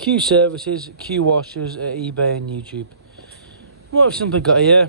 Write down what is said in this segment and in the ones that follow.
Q services, Q washers at eBay and YouTube. What I've simply got here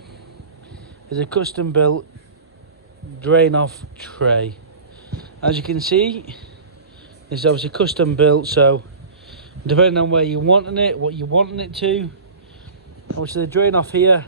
is a custom built drain off tray. As you can see, it's obviously custom built, so depending on where you're wanting it, what you're wanting it to, obviously the drain off here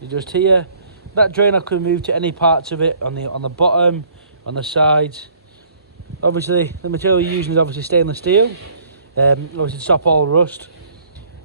is just here. That drain off can move to any parts of it, on the bottom, on the sides. Obviously the material you're using is obviously stainless steel, obviously to stop all rust.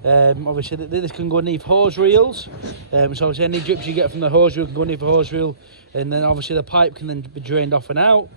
Obviously this can go underneath hose reels, so obviously any drips you get from the hose reel can go underneath the hose reel, and then obviously the pipe can then be drained off and out.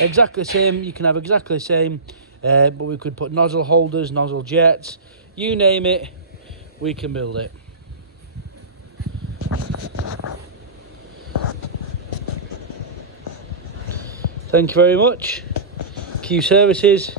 Exactly the same, you can have exactly the same, but we could put nozzle holders, nozzle jets, you name it, we can build it. Thank you very much. Q services,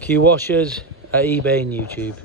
Q washers at eBay and YouTube.